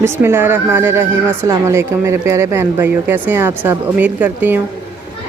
बिस्मिल्लाहिर्रहमानिर्रहीम। अस्सलाम वालेकुम मेरे प्यारे बहन भाइयों, कैसे हैं आप सब। उम्मीद करती हूँ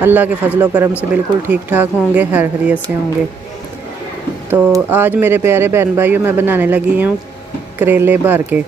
अल्लाह के फजलो करम से बिल्कुल ठीक ठाक होंगे, खैर खैरियत से होंगे। तो आज मेरे प्यारे बहन भाइयों मैं बनाने लगी हूँ करेले भर के,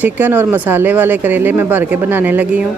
चिकन और मसाले वाले करेले मैं भर के बनाने लगी हूँ।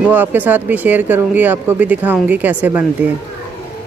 वो आपके साथ भी शेयर करूँगी, आपको भी दिखाऊँगी कैसे बनते हैं।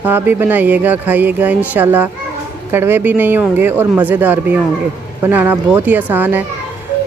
आप भी बनाइएगा, खाइएगा, इंशाल्लाह कड़वे भी नहीं होंगे और मज़ेदार भी होंगे। बनाना बहुत ही आसान है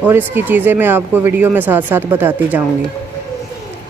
और इसकी चीज़ें मैं आपको वीडियो में साथ साथ बताती जाऊंगी।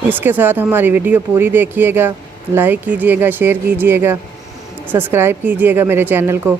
इसके साथ हमारी वीडियो पूरी देखिएगा, लाइक कीजिएगा, शेयर कीजिएगा, सब्सक्राइब कीजिएगा मेरे चैनल को।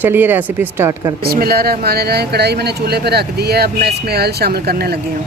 चलिए रेसिपी स्टार्ट करते हैं। बिस्मिल्लाहिर्रहमानिर्रहीम। कढ़ाई मैंने चूल्हे पर रख दी है, अब मैं इसमें ऑयल शामिल करने लगी हूँ।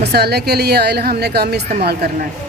मसाले के लिए ऑयल हमने कम इस्तेमाल करना है।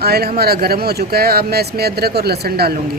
ऑयल हमारा गर्म हो चुका है, अब मैं इसमें अदरक और लहसुन डालूंगी।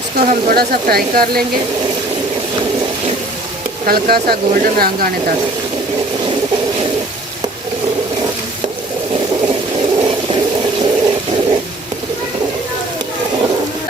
इसको हम थोड़ा सा फ्राई कर लेंगे, हल्का सा गोल्डन रंग आने तक।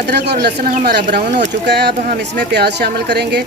अदरक और लहसुन हमारा ब्राउन हो चुका है, अब हम इसमें प्याज शामिल करेंगे।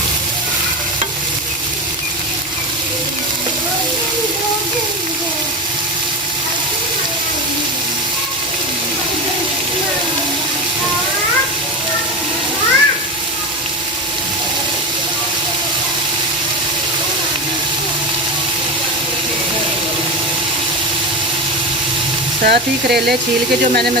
साथ ही करेले छील के जो मैंने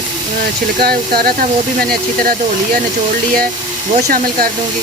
छिलका उतारा था वो भी मैंने अच्छी तरह धो लिया, निचोड़ लिया है, वो शामिल कर दूंगी।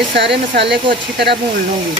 इस सारे मसाले को अच्छी तरह भून लूँगी।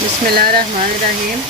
बिस्मिल्लाहिर्रहमानिर्रहीम।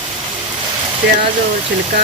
प्याज और छिलका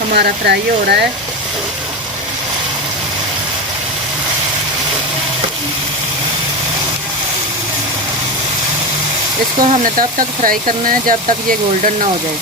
हमारा फ्राई हो रहा है। इसको हमने तब तक फ्राई करना है जब तक ये गोल्डन ना हो जाए।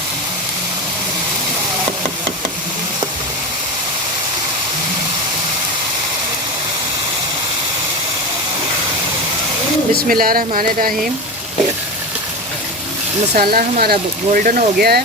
बिस्मिल्लाहिर्रहमानिर्रहीम। मसाला हमारा गोल्डन हो गया है,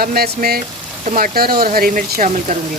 अब मैं इसमें टमाटर और हरी मिर्च शामिल करूँगी।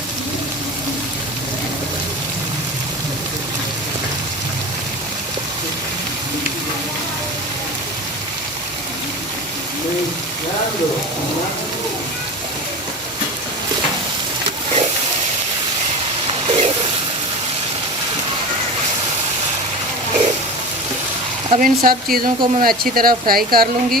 अब इन सब चीज़ों को मैं अच्छी तरह फ्राई कर लूँगी।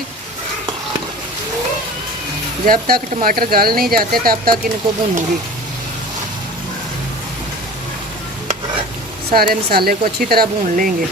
जब तक टमाटर गल नहीं जाते तब तक इनको भूनूंगी। सारे मसाले को अच्छी तरह भून लेंगे।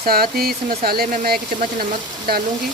साथ ही इस मसाले में मैं 1 चम्मच नमक डालूंगी।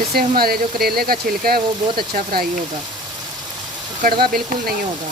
इससे हमारे जो करेले का छिलका है वो बहुत अच्छा फ्राई होगा, कड़वा बिल्कुल नहीं होगा।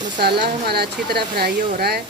मसाला हमारा अच्छी तरह फ्राई हो रहा है,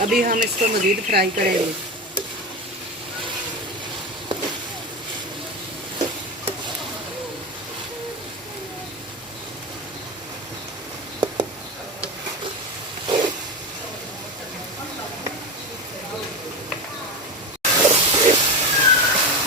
अभी हम इसको मज़ीद फ्राई करेंगे।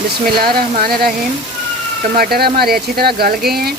बिस्मिल्लाहिर्रहमानिर्रहीम। टमाटर हमारे अच्छी तरह गल गए हैं,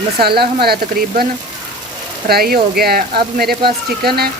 मसाला हमारा तकरीबन फ्राई हो गया है। अब मेरे पास चिकन है,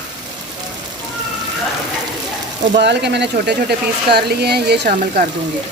उबाल के मैंने छोटे छोटे पीस कर लिए हैं, ये शामिल कर दूंगी।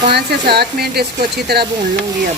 पाँच से 7 मिनट इसको अच्छी तरह भून लूँगी। अब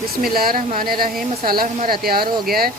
बिस्मिल्लाहिर्रहमानिर्रहीम। मसाला हमारा तैयार हो गया है।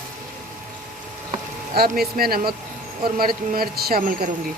अब मैं इसमें नमक और मिर्च शामिल करूँगी।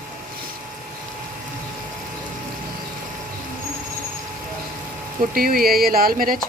कुटी हुई है ये लाल मिर्च,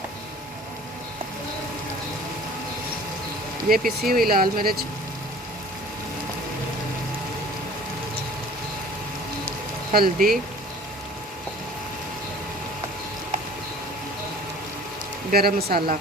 ये पिसी हुई लाल मिर्च, हल्दी, गरम मसाला,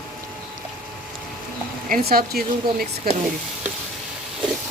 इन सब चीज़ों को मिक्स करूँगी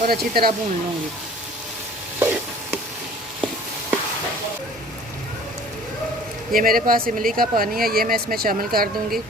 और अच्छी तरह भून लूँगी। ये मेरे पास इमली का पानी है, ये मैं इसमें शामिल कर दूँगी।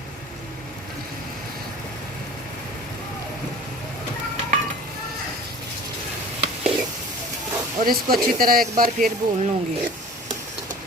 और इसको अच्छी तरह एक बार फिर भून लूँगी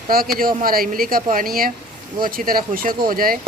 ताकि जो हमारा इमली का पानी है वो अच्छी तरह खुश्क हो जाए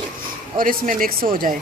और इसमें मिक्स हो जाए।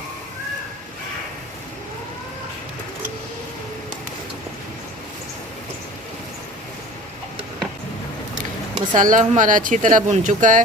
मसाला हमारा अच्छी तरह भुन चुका है।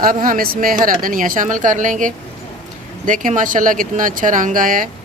अब हम इसमें हरा धनिया शामिल कर लेंगे। देखें माशाल्लाह कितना अच्छा रंग आया है।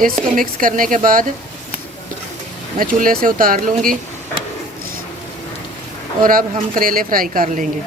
इसको मिक्स करने के बाद मैं चूल्हे से उतार लूँगी और अब हम करेले फ्राई कर लेंगे।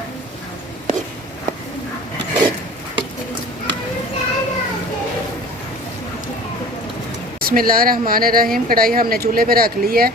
बिस्मिल्लाहिर्रहमानिर्रहीम। कढ़ाई हमने चूल्हे पे रख ली है।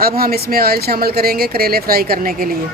अब हम इसमें ऑयल शामिल करेंगे करेले फ्राई करने के लिए,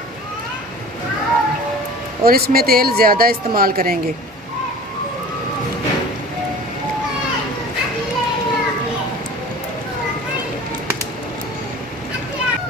और इसमें तेल ज़्यादा इस्तेमाल करेंगे।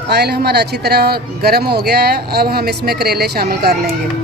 ऑयल हमारा अच्छी तरह गर्म हो गया है। अब हम इसमें करेले शामिल कर लेंगे।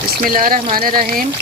बिस्मिल्लाहिर्रहमानिर्रहीम।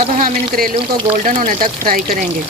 अब हम इन करेलों को गोल्डन होने तक फ्राई करेंगे।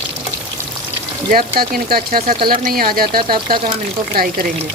जब तक इनका अच्छा सा कलर नहीं आ जाता तब तक हम इनको फ्राई करेंगे।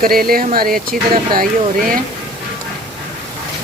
करेले हमारे अच्छी तरह फ्राई हो रहे हैं।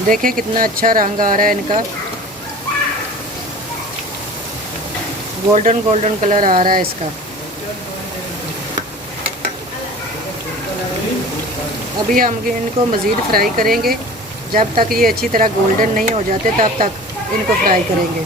देखें कितना अच्छा रंग आ रहा है इनका, गोल्डन गोल्डन कलर आ रहा है इसका। अभी हम इनको मज़ीद फ्राई करेंगे। जब तक ये अच्छी तरह गोल्डन नहीं हो जाते तब तक इनको फ्राई करेंगे।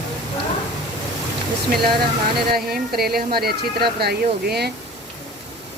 बिस्मिल्लाहिर्रहमानिर्रहीम। करेले हमारे अच्छी तरह फ्राई हो गए हैं।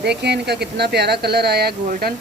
देखें इनका कितना प्यारा कलर आया है, गोल्डन।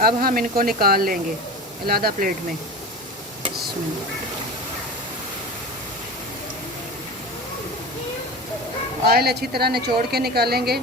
अब हम इनको निकाल लेंगे अलग प्लेट में। ऑयल अच्छी तरह निचोड़ के निकालेंगे।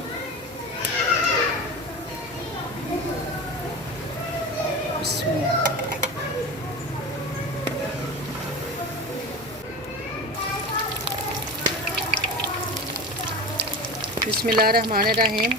बिस्मिल्लाहिर्रहमानिर्रहीम।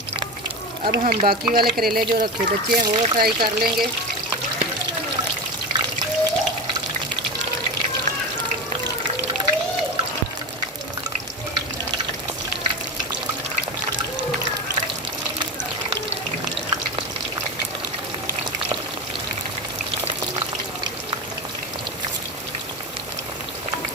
अब हम बाकी वाले करेले जो रखे बच्चे हैं वो फ्राई कर लेंगे।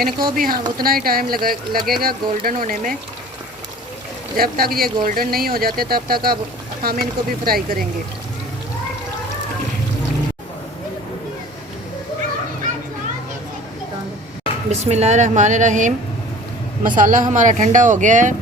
इनको भी हम उतना ही टाइम लगेगा गोल्डन होने में। जब तक ये गोल्डन नहीं हो जाते तब तक अब हम इनको भी फ्राई करेंगे। बिस्मिल्लाहिर्रहमानिर्रहीम। मसाला हमारा ठंडा हो गया है।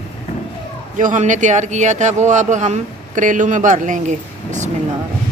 जो हमने तैयार किया था वो अब हम करेलू में भर लेंगे। बिस्मिल्लाह।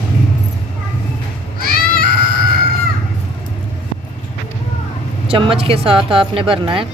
चम्मच के साथ आपने भरना है।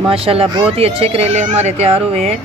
माशाल्लाह बहुत ही अच्छे करेले हमारे तैयार हुए हैं।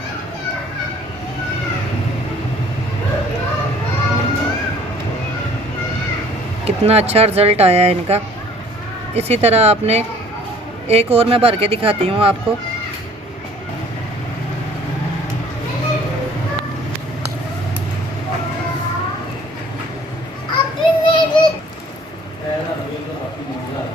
कितना अच्छा रिज़ल्ट आया है इनका। इसी तरह आपने एक और मैं भर के दिखाती हूँ आपको।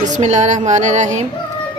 बिस्मिल्लाहिर्रहमानिर्रहीम।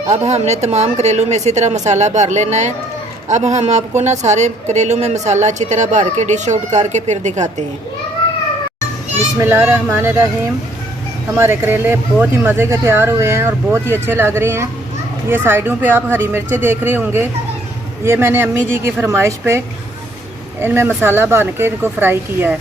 अब हमने तमाम करेलों में इसी तरह मसाला भर लेना है। अब हम आपको ना सारे करेलों में मसाला अच्छी तरह भर के डिश आउट करके फिर दिखाते हैं। बिस्मिल्लाहिर्रहमानिर्रहीम। हमारे करेले बहुत ही मज़े के तैयार हुए हैं और बहुत ही अच्छे लग रहे हैं। ये साइडों पे आप हरी मिर्चें देख रहे होंगे। ये मैंने अम्मी जी की फरमाइश पे इनमें मसाला भर के इनको फ्राई किया है।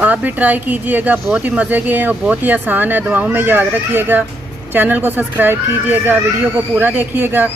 आप भी ट्राई कीजिएगा, बहुत ही मज़े के हैं और बहुत ही आसान है। दुआओं में याद रखिएगा। चैनल को सब्सक्राइब कीजिएगा, वीडियो को पूरा देखिएगा।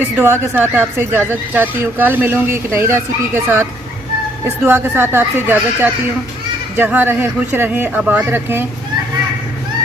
इस दुआ के साथ आपसे इजाज़त चाहती हूँ। कल मिलूँगी एक नई रेसिपी के साथ। इस दुआ के साथ आपसे इजाज़त चाहती हूँ। जहाँ रहें खुश रहें, आबाद रखें।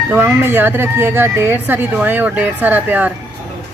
दुआओं में याद रखिएगा। ढेर सारी दुआएं और ढेर सारा प्यार।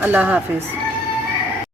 अल्लाह हाफिज़।